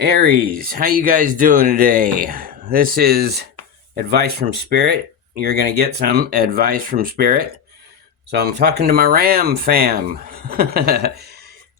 Aries, how you guys doing today? This is advice from Spirit. You're going to get some advice from Spirit. So I'm talking to my Ram fam.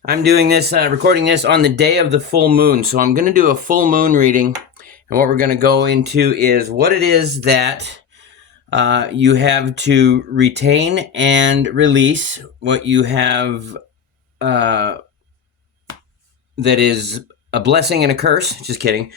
I'm doing this, recording this on the day of the full moon. So I'm going to do a full moon reading. And what we're going to go into is what it is that you have to retain and release, what you have that is a blessing and a curse, just kidding,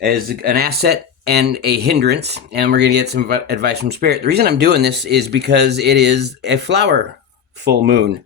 as an asset and a hindrance, and we're going to get some advice from Spirit. The reason I'm doing this is because it is a flower full moon.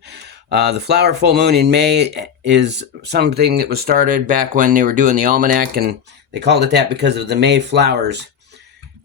The flower full moon in May is something that was started back when they were doing the almanac, and they called it that because of the May flowers.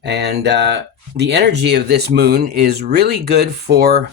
And the energy of this moon is really good for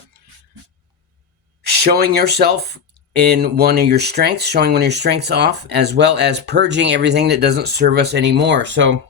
showing yourself in one of your strengths, showing one of your strengths off, as well as purging everything that doesn't serve us anymore. So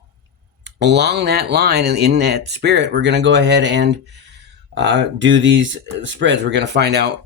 along that line and in that spirit, we're going to go ahead and do these spreads. We're going to find out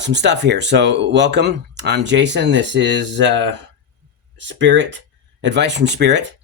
some stuff here. So welcome. I'm Jason. This is Spirit, advice from Spirit.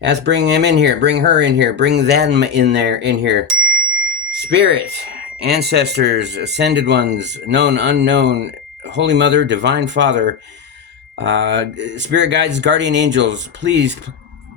Let's bring him in here. Bring her in here. Bring them in there, in here. Spirit, ancestors, ascended ones, known, unknown, Holy Mother, Divine Father, spirit guides, guardian angels, please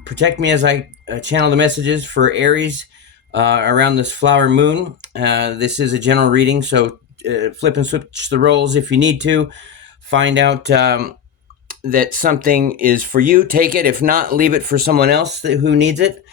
protect me as I channel the messages for Aries around this flower moon. This is a general reading, so flip and switch the roles if you need to. Find out that something is for you, take it. If not, leave it for someone else who needs it.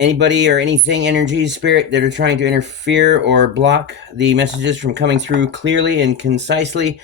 Anybody or anything, energy, spirit, that are trying to interfere or block the messages from coming through clearly and concisely,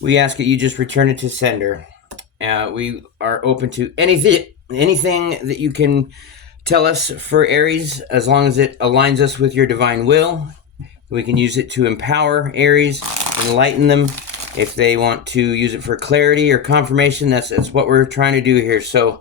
we ask that you just return it to sender. We are open to anything that you can tell us for Aries, as long as it aligns us with your divine will. We can use it to empower Aries, enlighten them. If they want to use it for clarity or confirmation, that's what we're trying to do here. So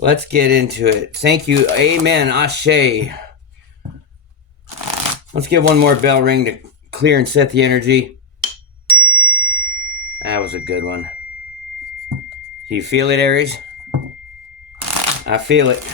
let's get into it. Thank you. Amen. Ashe. Let's give one more bell ring to clear and set the energy. That was a good one. Do you feel it, Aries? I feel it.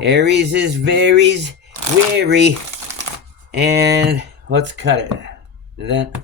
Aries is very wary. And let's cut it.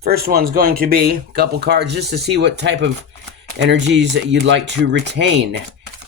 First one's going to be a couple cards just to see what type of energies you'd like to retain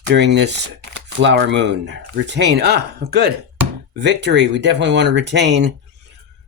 during this flower moon. Retain. Good. Victory. We definitely want to retain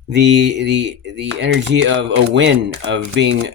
the energy of a win, of being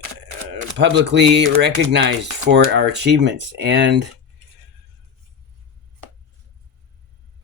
publicly recognized for our achievements. And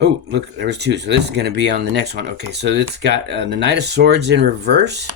oh, look, there was two. So this is going to be on the next one. Okay, so it's got the Knight of Swords in reverse.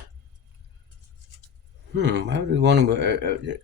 Why would we want to...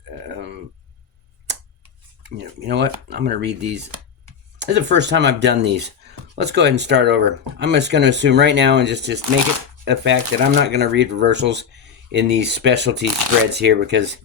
you know what? I'm going to read these. This is the first time I've done these. Let's go ahead and start over. I'm just going to assume right now and just make it a fact that I'm not going to read reversals in these specialty spreads here, because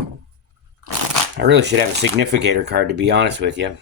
I really should have a significator card, to be honest with you.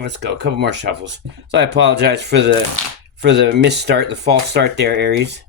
Let's go. A couple more shuffles. So I apologize for the misstart, the false start there, Aries.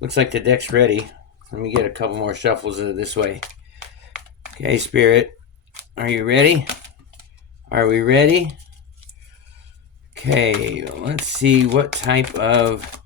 Looks like the deck's ready. Let me get a couple more shuffles this way. Okay, Spirit, are you ready? Are we ready? Okay, let's see what type of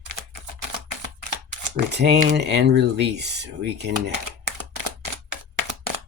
retain and release we can...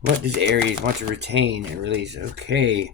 What does Aries want to retain and release? Okay.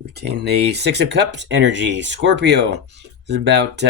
Retain the Six of Cups energy. Scorpio. This is about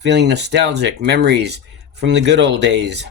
feeling nostalgic, memories from the good old days.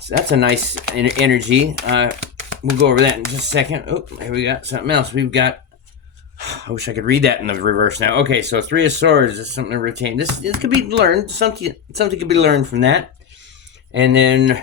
So that's a nice energy. We'll go over that in just a second. Oh, here we got something else. We've got... I wish I could read that in the reverse now. Okay, so Three of Swords is something to retain. This could be learned. Something could be learned from that. And then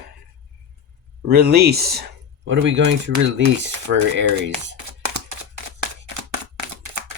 release. What are we going to release for Aries?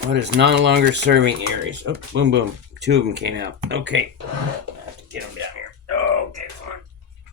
What is no longer serving Aries? Oh, boom, boom. Two of them came out. Okay. I have to get them down here. Okay, 1,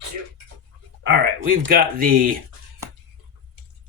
2. All right, we've got the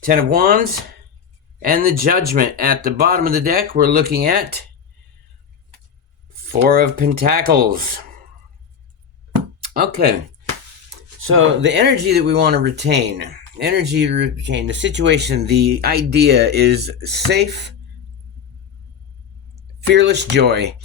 Ten of Wands and the Judgment. At the bottom of the deck, we're looking at Four of Pentacles. Okay. So the energy that we want to retain, the situation, the idea is safe, fearless joy.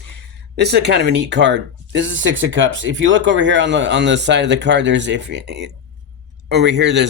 This is a kind of a neat card. This is 6 of Cups. If you look over here on the side of the card, there's a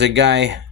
guy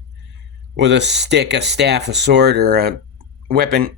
with a stick, a staff, a sword, or a weapon.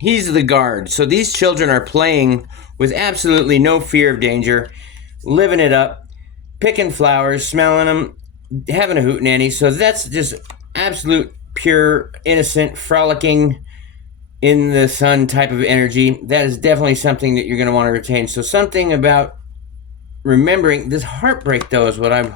He's the guard. So these children are playing with absolutely no fear of danger, living it up, picking flowers, smelling them, having a hootenanny. So that's just absolute, pure, innocent, frolicking in the sun type of energy. That is definitely something that you're going to want to retain. So something about remembering this heartbreak, though, is what I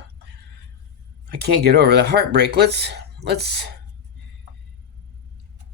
can't get over. The heartbreak. Let's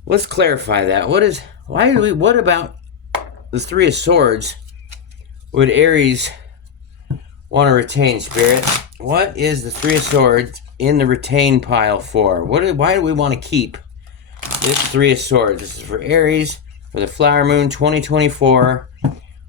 clarify that. What about the 3 of Swords would Aries want to retain, Spirit? What is the 3 of Swords in the retain pile for? Why do we want to keep this 3 of Swords? This is for Aries, for the Flower Moon 2024.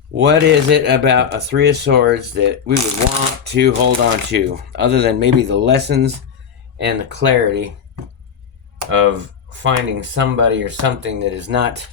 What is it about a 3 of Swords that we would want to hold on to, other than maybe the lessons and the clarity of finding somebody or something that is not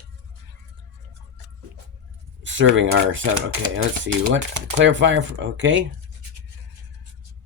serving ourselves? Okay, let's see. What? Clarifier. Okay.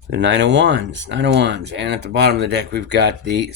The 9 of Wands. 9 of Wands. And at the bottom of the deck, we've got the...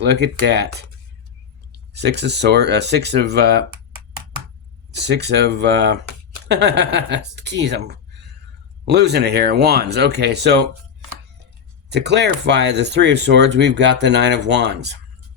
Look at that. 6 of Swords. 6 of... Jeez, I'm losing it here. Wands. Okay, so to clarify the 3 of Swords, we've got the 9 of Wands.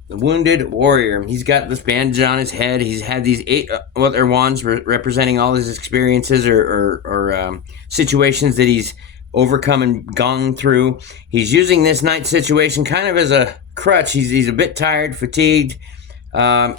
The wounded warrior. He's got this bandage on his head. He's had these 8 other wands representing all his experiences or situations that he's overcome and gone through. He's using this night situation kind of as a crutch. He's a bit tired, fatigued, and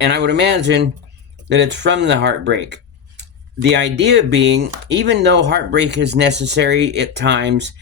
I would imagine that it's from the heartbreak. The idea being, even though heartbreak is necessary at times,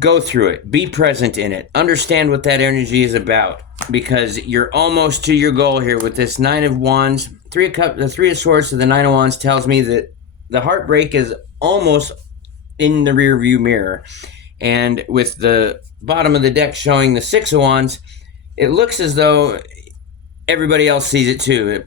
go through it. Be present in it. Understand what that energy is about, because you're almost to your goal here with this 9 of Wands. The 3 of Swords to the 9 of Wands tells me that the heartbreak is almost in the rearview mirror. And with the bottom of the deck showing the 6 of Wands, it looks as though everybody else sees it too.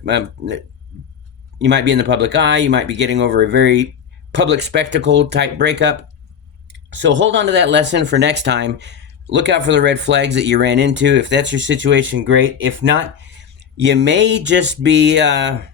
You might be in the public eye. You might be getting over a very public spectacle type breakup. So hold on to that lesson for next time. Look out for the red flags that you ran into. If that's your situation, great. If not, you may just be of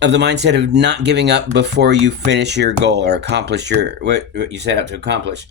the mindset of not giving up before you finish your goal or accomplish what you set out to accomplish.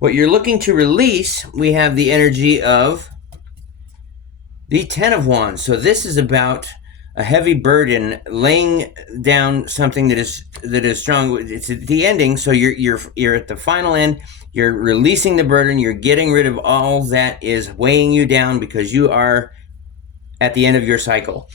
What you're looking to release, we have the energy of the 10 of Wands. So this is about a heavy burden, laying down something that is strong. It's at the ending, so you're at the final end. You're releasing the burden. You're getting rid of all that is weighing you down because you are at the end of your cycle.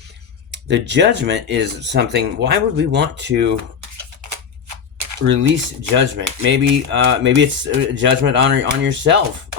The Judgment is something. Why would we want to release judgment? Maybe it's judgment on yourself.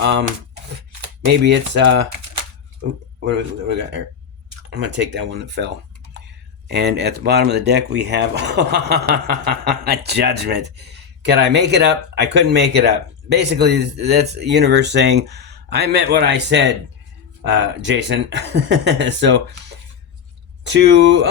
Maybe it's what do we got here? I'm gonna take that one that fell. And at the bottom of the deck, we have Judgment. Can I make it up? I couldn't make it up. Basically, that's the universe saying, I meant what I said, Jason. So, taking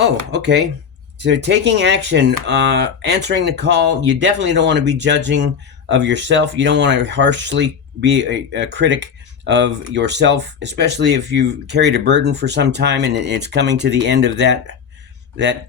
action, answering the call, you definitely don't want to be judging of yourself. You don't want to harshly be a critic of yourself, especially if you've carried a burden for some time and it's coming to the end of that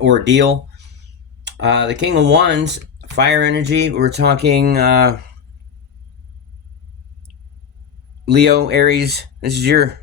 ordeal. The King of Wands, fire energy. We're talking Leo, Aries. This is your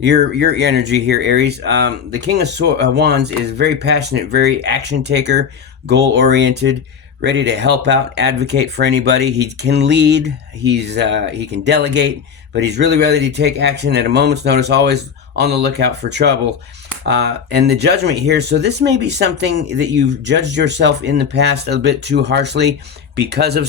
energy here, Aries. The King of Wands is very passionate, very action taker, goal oriented, ready to help out, advocate for anybody. He can lead. He can delegate, but he's really ready to take action at a moment's notice. Always on the lookout for trouble. And the Judgment here. So this may be something that you've judged yourself in the past a bit too harshly because of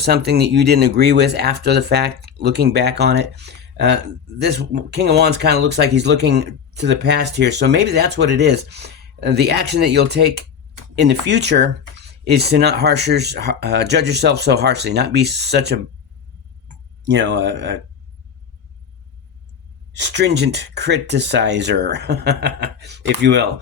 something that you didn't agree with after the fact. Looking back on it, this King of Wands kind of looks like he's looking to the past here. So maybe that's what it is. The action that you'll take in the future is to not judge yourself so harshly, not be such a a stringent criticizer, if you will.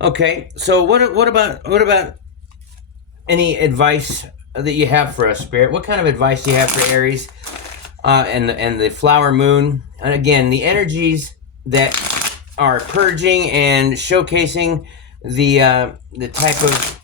Okay, so what about any advice that you have for us, Spirit? What kind of advice do you have for Aries and the flower moon? And again, the energies that are purging and showcasing the type of.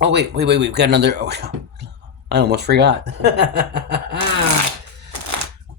Oh wait, we've got another. Oh, I almost forgot.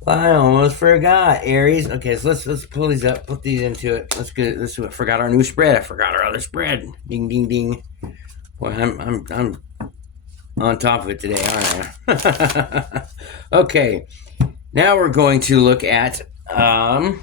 I almost forgot, Aries. Okay, so let's pull these up, put these into it. Let's get this. I forgot our new spread. I forgot our other spread. Ding ding ding. Boy, I'm on top of it today, aren't I? Okay, now we're going to look at an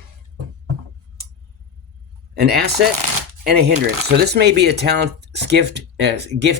asset and a hindrance. So this may be a talent, gift,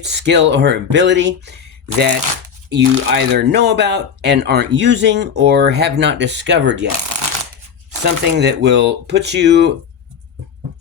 skill, or ability that you either know about and aren't using or have not discovered yet. Something that will get you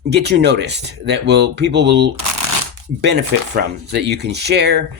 noticed, that people will benefit from, that you can share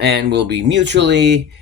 and will be mutually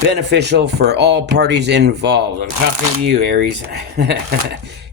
beneficial for all parties involved. I'm talking to you, Aries.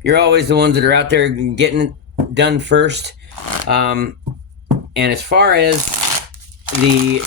You're always the ones that are out there getting it done first. And as far as the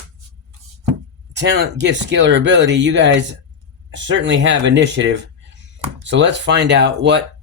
talent, gift, skill, or ability, you guys certainly have initiative. So let's find out what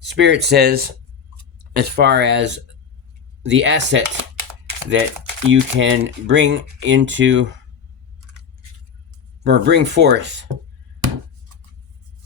Spirit says as far as the asset that you can bring forth.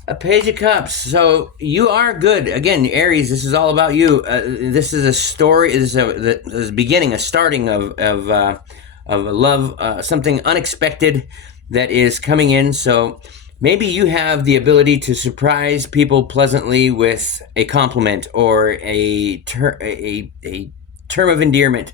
A Page of Cups. So you are good. Again, Aries, this is all about you. This is a story. This is a beginning, a starting of a love, something unexpected that is coming in. So maybe you have the ability to surprise people pleasantly with a compliment or a term of endearment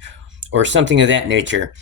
or something of that nature.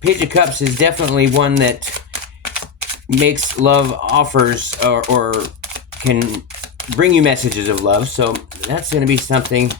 Page of Cups is definitely one that makes love offers or can bring you messages of love. So that's going to be something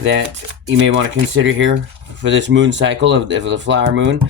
that you may want to consider here for this moon cycle of the flower moon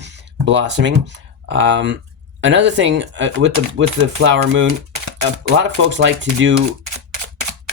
blossoming. Another thing with the flower moon, a lot of folks like to do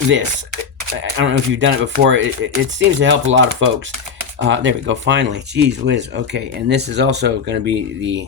this. I don't know if you've done it before. It seems to help a lot of folks. There we go. Finally, jeez whiz. Okay, and this is also going to be the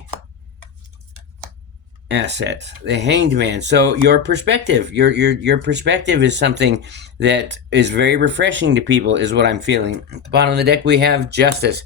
asset, the Hanged Man. So your perspective, your perspective is something that is very refreshing to people, is what I'm feeling. At the bottom of the deck, we have Justice.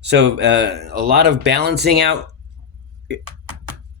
So a lot of balancing out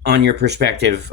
on your perspective.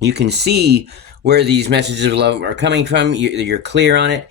You can see where these messages of love are coming from. You're clear on it.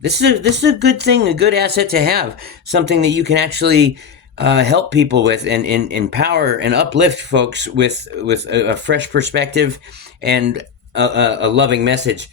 This is a good thing, a good asset to have. Something that you can actually help people with and empower and uplift folks with a fresh perspective and a loving message.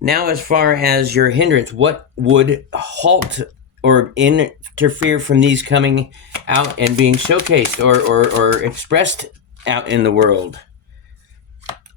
Now, as far as your hindrance, what would halt or interfere from these coming out and being showcased or expressed out in the world?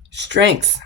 Strength.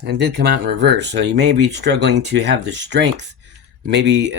And it did come out in reverse, so you may be struggling to have the strength. Maybe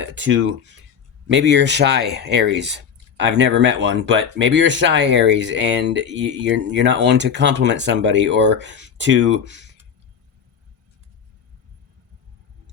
you're shy, Aries. I've never met one, but maybe you're shy, Aries, and you're not one to compliment somebody or to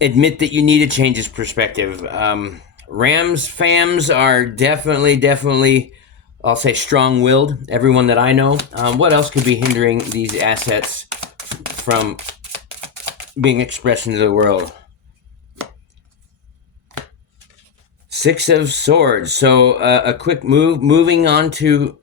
admit that you need to change his perspective. Fams are definitely, I'll say, strong-willed. Everyone that I know. What else could be hindering these assets from being expressed into the world? Six of Swords. So a quick moving on to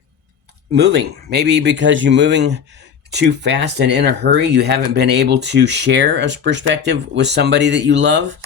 moving. Maybe because you're moving too fast and in a hurry, you haven't been able to share a perspective with somebody that you love,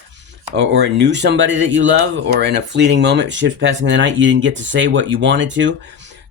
or a new somebody that you love, or in a fleeting moment, ships passing in the night, you didn't get to say what you wanted to.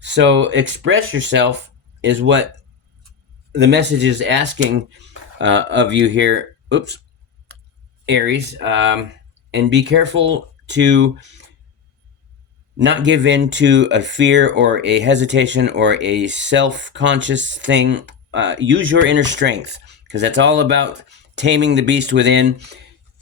So express yourself is what the message is asking of you here. Oops, Aries. And be careful to not give in to a fear or a hesitation or a self-conscious thing. Use your inner strength, because that's all about taming the beast within.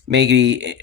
Maybe,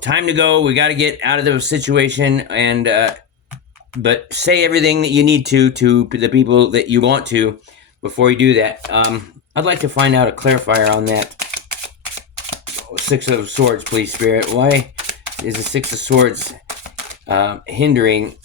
time to go. We got to get out of the situation and but say everything that you need to the people that you want to before you do that. I'd like to find out a clarifier on that Six of Swords, please, Spirit. Why is the Six of Swords hindering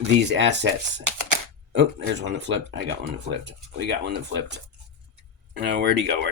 these assets? Oh, there's one that flipped. I got one that flipped. We got one that flipped. Where'd he go?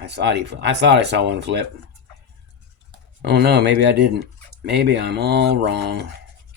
I thought I saw one flip. Oh no, maybe I didn't. Maybe I'm all wrong.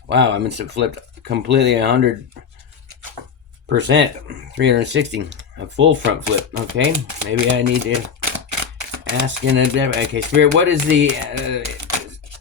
Wow, I must have flipped completely 100%, 360, a full front flip. Okay, maybe I need to ask in a. Okay, Spirit, what is the?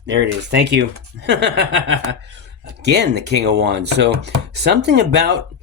There it is. Thank you. Again, the King of Wands. So something about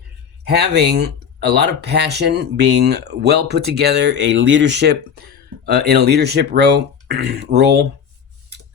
having a lot of passion, being well put together, a leadership in a leadership role.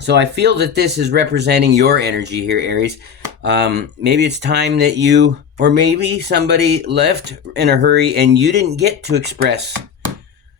So I feel that this is representing your energy here, Aries. Maybe it's time that you, or maybe somebody left in a hurry and you didn't get to express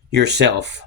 yourself.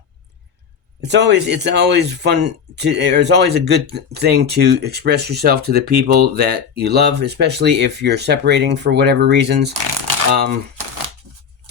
It's always fun to, or it's always a good thing to express yourself to the people that you love, especially if you're separating for whatever reasons.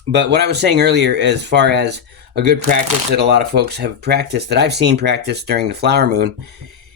But what I was saying earlier, as far as a good practice that a lot of folks have practiced, that I've seen practice during the flower moon,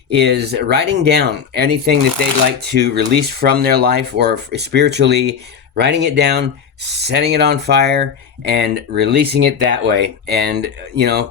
is writing down anything that they'd like to release from their life or spiritually, writing it down, setting it on fire, and releasing it that way. And,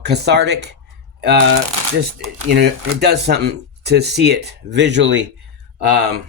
cathartic, it does something to see it visually up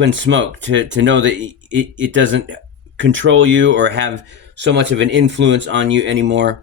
in smoke, to know that it doesn't control you or have so much of an influence on you anymore.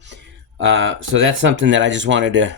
So that's something that I just wanted to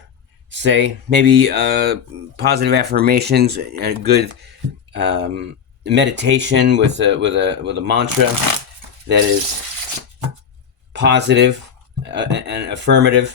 say. Maybe positive affirmations, a good meditation with a mantra that is positive and affirmative.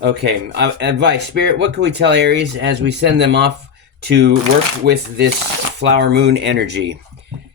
Okay, advice, Spirit. What can we tell Aries as we send them off to work with this flower moon energy?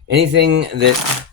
Anything that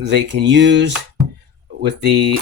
they can use with the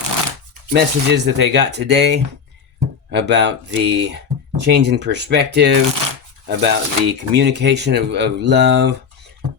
messages that they got today about the change in perspective, about the communication of love,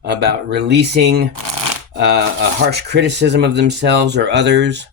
about releasing a harsh criticism of themselves or others.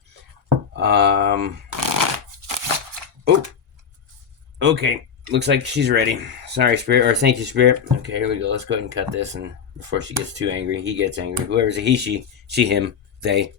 Okay, looks like she's ready. Sorry, Spirit, or thank you, Spirit. Okay, here we go. Let's go ahead and cut this, and before she gets too angry, he gets angry. Whoever's a he, she, him, they.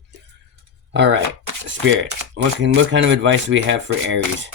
All right, Spirit, what kind of advice do we have for Aries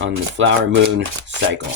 on the flower moon cycle?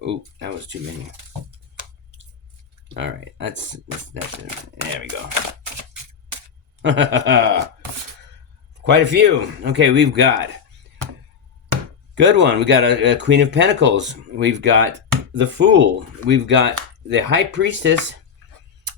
Oh, that was too many. All right, that's it. There we go. Quite a few. Okay, we've got good one. We got a Queen of Pentacles. We've got the Fool. We've got the High Priestess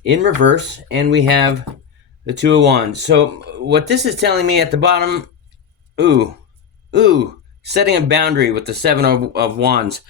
in reverse, and we have the Two of Wands. So what this is telling me at the bottom, setting a boundary with the Seven of Wands.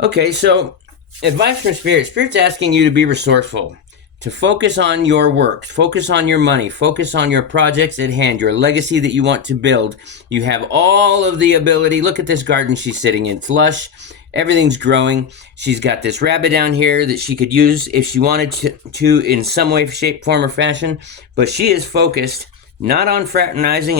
Okay, so advice from Spirit. Spirit's asking you to be resourceful, to focus on your work, focus on your money, focus on your projects at hand, your legacy that you want to build. You have all of the ability. Look at this garden she's sitting in. It's lush. Everything's growing. She's got this rabbit down here that she could use if she wanted to in some way, shape, form, or fashion. But she is focused not on fraternizing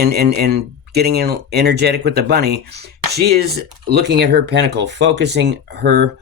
and getting energetic with the bunny. She is looking at her pentacle, focusing her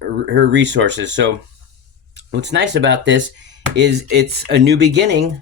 resources. So what's nice about this is it's a new beginning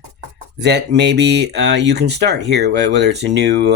that maybe you can start here, whether it's a new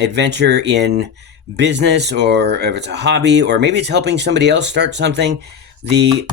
adventure in business, or if it's a hobby, or maybe it's helping somebody else start something. The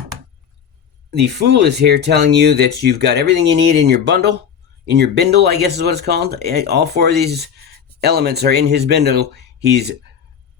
Fool is here telling you that you've got everything you need in your bundle, in your bindle, I guess is what it's called. All four of these elements are in his bindle. He's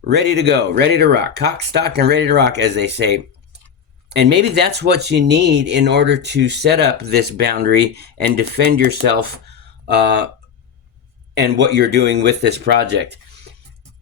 ready to go, ready to rock, cock, stock, and ready to rock, as they say. And maybe that's what you need in order to set up this boundary and defend yourself and what you're doing with this project.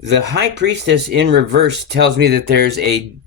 The High Priestess in reverse tells me that there's a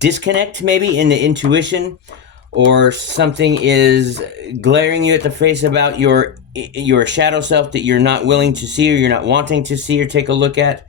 disconnect maybe in the intuition, or something is glaring you at the face about your shadow self that you're not willing to see, or you're not wanting to see or take a look at.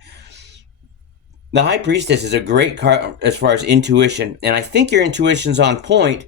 The High Priestess is a great card as far as intuition, and I think your intuition's on point,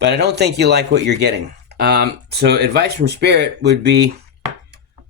but I don't think you like what you're getting. So advice from Spirit would be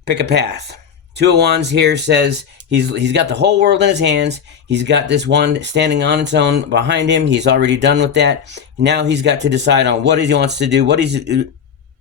pick a path. Two of Wands here says he's got the whole world in his hands. He's got this wand standing on its own behind him. He's already done with that. Now he's got to decide on what he wants to do. What is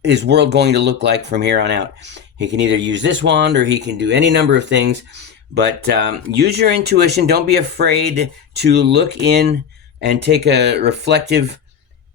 his world going to look like from here on out? He can either use this wand or he can do any number of things. But use your intuition. Don't be afraid to look in and take a reflective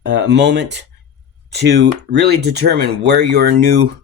moment to really determine where your new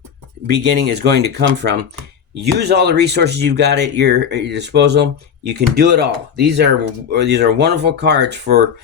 beginning is going to come from. Use all the resources you've got at your disposal. You can do it all. These are wonderful cards for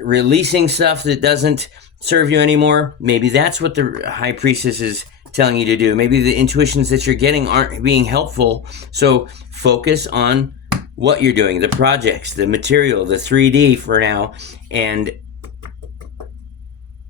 releasing stuff that doesn't serve you anymore. Maybe that's what the High Priestess is telling you to do. Maybe the intuitions that you're getting aren't being helpful. So focus on what you're doing, the projects, the material, the 3D for now. And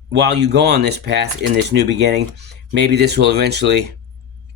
while you go on this path in this new beginning, maybe this will eventually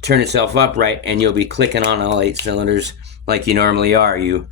turn itself upright and you'll be clicking on all 8 cylinders like you normally are. You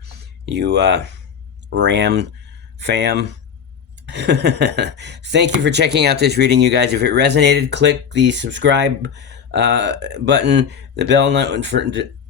ram fam. Thank you for checking out this reading, you guys. If it resonated, click the subscribe button, the bell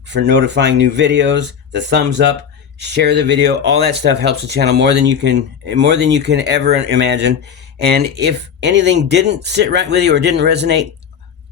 for notifying new videos, the thumbs up, share the video. All that stuff helps the channel more than you can ever imagine. And if anything didn't sit right with you or didn't resonate,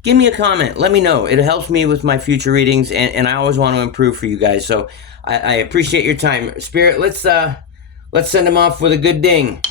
give me a comment. Let me know. It helps me with my future readings, and I always want to improve for you guys. So I appreciate your time. Spirit, let's send them off with a good ding.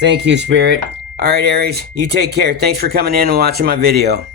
Thank you, Spirit. All right, Aries, you take care. Thanks for coming in and watching my video.